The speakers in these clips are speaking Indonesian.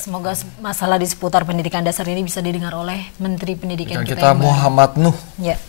semoga masalah di seputar pendidikan dasar ini bisa didengar oleh Menteri Pendidikan kita Muhammad Nuh. Ya.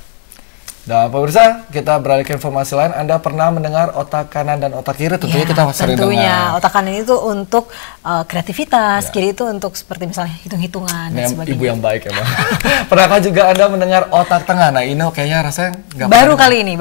Dan pemirsa, kita beralih ke informasi lain. Anda pernah mendengar otak kanan dan otak kiri? Tentunya kita sering dengar. Tentunya otak kanan itu untuk kreativitas, kiri itu untuk seperti misalnya hitung-hitungan dan sebagainya. Ibu yang baik ya, Bang. Pernahkah juga Anda mendengar otak tengah? Nah, ini kayaknya rasanya nggak baru kali ini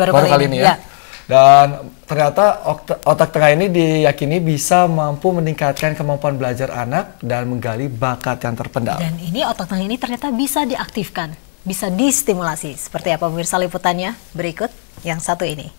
ya. Dan ternyata otak tengah ini diyakini bisa mampu meningkatkan kemampuan belajar anak dan menggali bakat yang terpendam. Dan ini otak tengah ini ternyata bisa diaktifkan, bisa distimulasi. Seperti apa pemirsa liputannya berikut yang satu ini.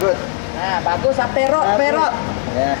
Good. Nah, bagus, perot. Ya.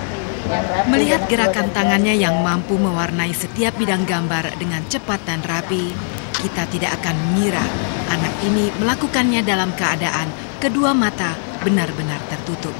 Melihat gerakan tangannya yang mampu mewarnai setiap bidang gambar dengan cepat dan rapi, kita tidak akan mengira anak ini melakukannya dalam keadaan kedua mata benar-benar tertutup.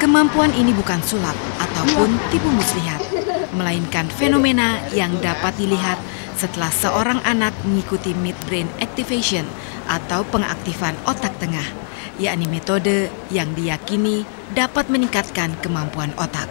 Kemampuan ini bukan sulap ataupun tipu muslihat, melainkan fenomena yang dapat dilihat setelah seorang anak mengikuti midbrain activation atau pengaktifan otak tengah, yakni metode yang diyakini dapat meningkatkan kemampuan otak.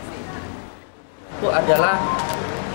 Itu adalah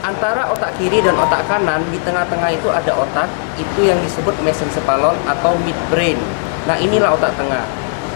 antara otak kiri dan otak kanan, di tengah-tengah itu ada otak, itu yang disebut mesencephalon atau midbrain. Nah, inilah otak tengah.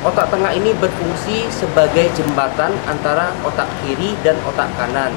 Otak tengah ini berfungsi sebagai jembatan antara otak kiri dan otak kanan.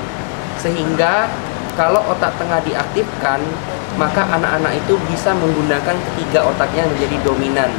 Sehingga kalau otak tengah diaktifkan, maka anak-anak itu bisa menggunakan ketiga otaknya menjadi dominan.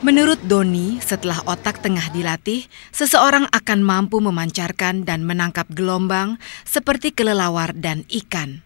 Menurut Doni, setelah otak tengah dilatih, seseorang akan mampu memancarkan dan menangkap gelombang seperti kelelawar dan ikan.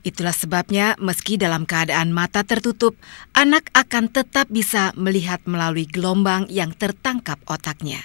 Itulah sebabnya meski dalam keadaan mata tertutup, anak akan tetap bisa melihat melalui gelombang yang tertangkap otaknya.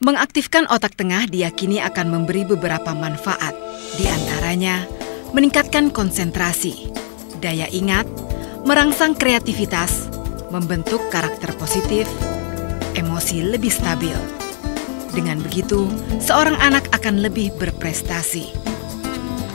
Mengaktifkan otak tengah diyakini akan memberi beberapa manfaat, di antaranya meningkatkan konsentrasi, daya ingat, merangsang kreativitas, membentuk karakter positif, emosi lebih stabil. Dengan begitu, seorang anak akan lebih berprestasi.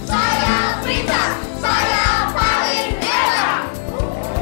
Saya Prita, saya paling hebat.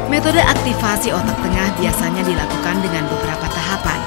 Metode aktivasi otak tengah biasanya dilakukan dengan beberapa tahapan.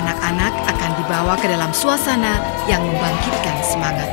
Anak-anak akan dibawa ke dalam suasana yang membangkitkan semangat.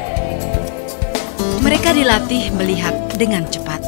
Mereka dilatih melihat dengan cepat.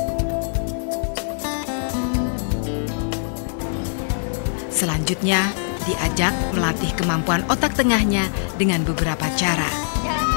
Selanjutnya, diajak melatih kemampuan otak tengahnya dengan beberapa cara.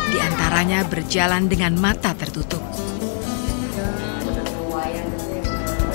Di antaranya berjalan dengan mata tertutup.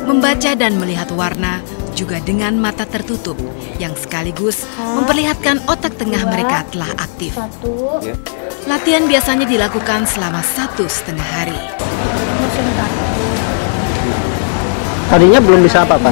Membaca dan melihat warna juga dengan mata tertutup, yang sekaligus memperlihatkan otak tengah mereka telah aktif. Latihan biasanya dilakukan selama 1,5 hari. Tadinya belum bisa apa-apa?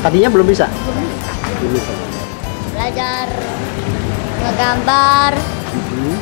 Tadinya belum bisa? Belum bisa. Belajar ngegambar,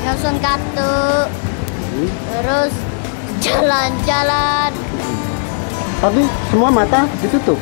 nyusun kartu, terus jalan-jalan. Tapi semua mata ditutup?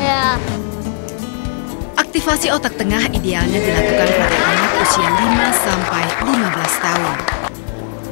Ya. Aktivasi otak tengah idealnya dilakukan pada anak usia 5 sampai 15 tahun.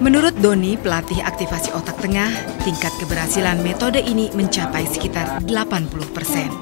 Menurut Doni, pelatih aktivasi otak tengah, tingkat keberhasilan metode ini mencapai sekitar 80%.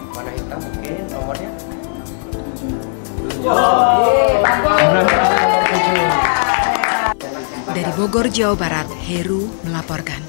Dari Bogor, Jawa Barat, Heru melaporkan.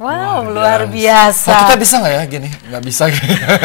Wow, luar biasa. Nah, kita bisa nggak ya gini? Nggak bisa.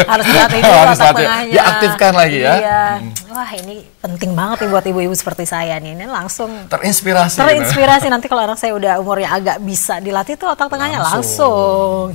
Harus dilatih itu otak tengahnya. Diaktifkan lagi ya. Iya. Wah, ini penting banget nih buat ibu-ibu seperti saya nih. Ini langsung terinspirasi. Terinspirasi nanti kalau anak saya udah umurnya agak bisa dilatih tuh otak tengahnya langsung.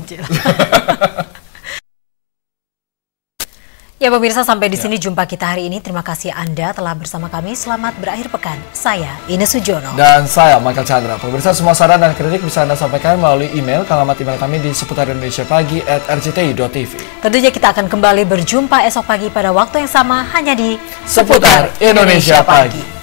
Ya pemirsa, sampai di sini jumpa kita hari ini. Terima kasih Anda telah bersama kami. Selamat berakhir pekan. Saya Ines Sujono. Dan saya Michael Chandra. Pemirsa, semua saran dan kritik bisa Anda sampaikan melalui email ke alamat email kami di seputarinindonesiapagi@rcti.tv. Tentunya kita akan kembali berjumpa esok pagi pada waktu yang sama hanya di Seputar Indonesia Pagi.